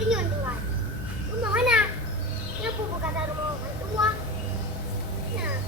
Ringan dengar. Rumah mana? Kenapa berkata rumah orang tua? Nah.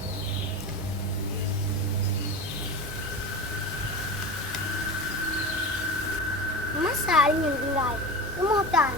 Masa ringan dengar? Rumah hutan.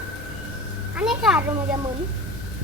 Anehkah rumah jamun?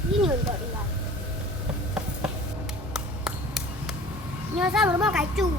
Ringan tak dengar. Nyo sama rumah kacu.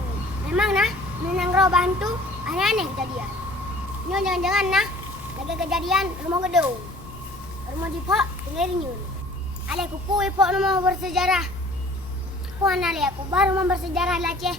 Memang nah, menang roh bantu, aneh-aneh kejadian. Nyo jangan-jangan nah, lagi kejadian rumah gedung. Rumah jipok tinggal ringan. Alih kupu ipok rumah bersejarah. Puan alih aku baru rumah bersejarah lah ceh.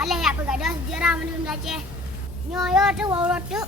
Alih aku gak ada sejarah menurut dah ceh. Nyo yo tu wawrot tu.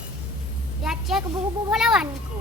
Dah ceh kubu-kubu pahlawanku.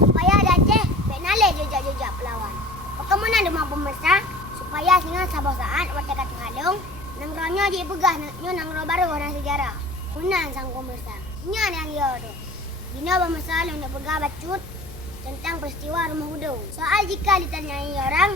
Supaya dah ceh benale jejak-jejak pelawan. Bagaimana rumah pemirsa supaya singa sabar saat waktu katu halung nang ronyo di pegah nyo nang ro baru orang sejarah. Kunan sang pemirsa. Nyo yang yo tu. Dino pemirsa lu nak pegah bacut tentang peristiwa rumah gedung. Soal jika ditanyai orang,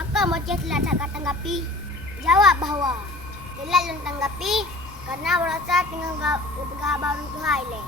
apa bocah telah tak tanggapi? Jawab bahawa telah tanggapi karena berasa tinggal pegah baru tu haile.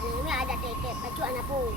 Ini ada titik bacut anak pun.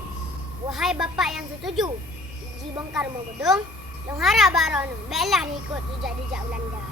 Wahai bapak yang setuju, iji bongkar rumah gedung, long harap baron bela ni ikut jejak-jejak Belanda.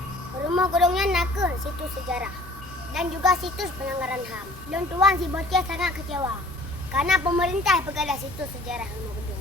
Rumah gedungnya nak ke situs sejarah dan juga situs pelanggaran HAM. Long tuan si bocah sangat kecewa karena pemerintah pegadah situs sejarah rumah gedung.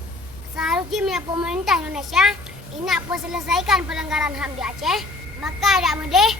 Seharusnya pemerintah Indonesia nak selesaikan pelanggaran HAM di Aceh, maka ada mudih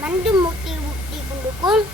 mandum bukti-bukti pendukung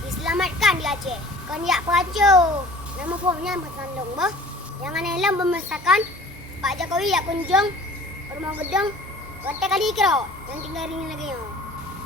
diselamatkan di Aceh. Kan ya peracu. Nama formnya bersandung boh. Yang aneh memesakan Pak Jokowi ya kunjung rumah gedung waktu kali kero yang tinggal ringin lagi yo.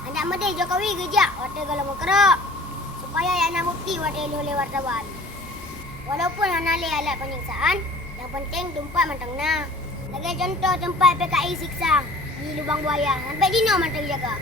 Anak mudih Jokowi gejak waktu kalau mau kero supaya ya nak bukti waktu oleh wartawan. Walaupun anak alat penyiksaan, yang penting tempat mantang na. Lagi contoh tempat PKI siksa di lubang buaya. Sampai dino mantang jaga.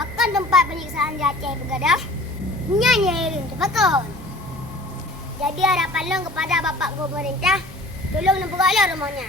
Akan tempat penyiksaan di Aceh begadah. Nyanyi airin terbakar. Jadi harapan long kepada bapak pemerintah, tolong nampak rumahnya.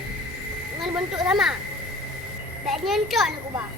Dengan bentuk sama. Baiknya entok nak ubah.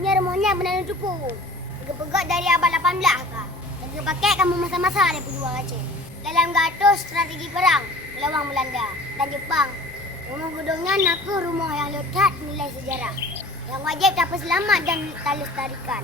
Ini rumahnya benar cupu. Pegat dari abad 18 kah? Lagi pakai kamu masa-masa dari pejuang Aceh. Dalam gatos strategi perang melawan Belanda dan Jepang. Rumah gedungnya naku rumah yang lekat nilai sejarah. Yang wajib dapat selamat dan dilestarikan.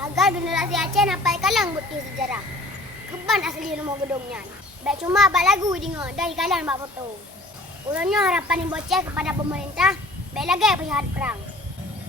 Agar generasi Aceh nampai kalang bukti sejarah. Keban asli rumah gedungnya. Baik cuma abad lagu dengar dari kalang bak foto. Ulangnya harapan yang bocah kepada pemerintah. Baik lagi pihak perang.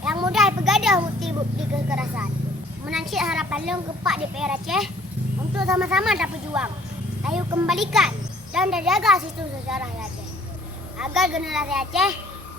Yang mudah pegadah bukti-bukti kekerasan. Menancik harapan long kepak DPR Aceh untuk sama-sama dapat juang. Ayo kembalikan dan jaga situs sejarah Aceh. Agar generasi Aceh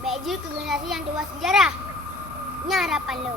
baik ke generasi yang tua sejarah. Nya harapan lo.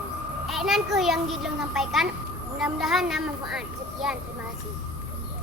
Nan ke yang Jidlong sampaikan. Mudah-mudahan nak manfaat. Sekian, terima kasih.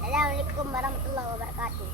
Assalamualaikum warahmatullahi wabarakatuh.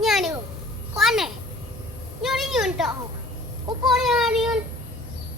Nya ni, kok aneh? Nya ringan tak? Kupu ni ringan.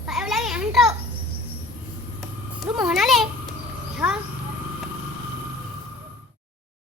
Tak ada lagi hantuk. Rumah mana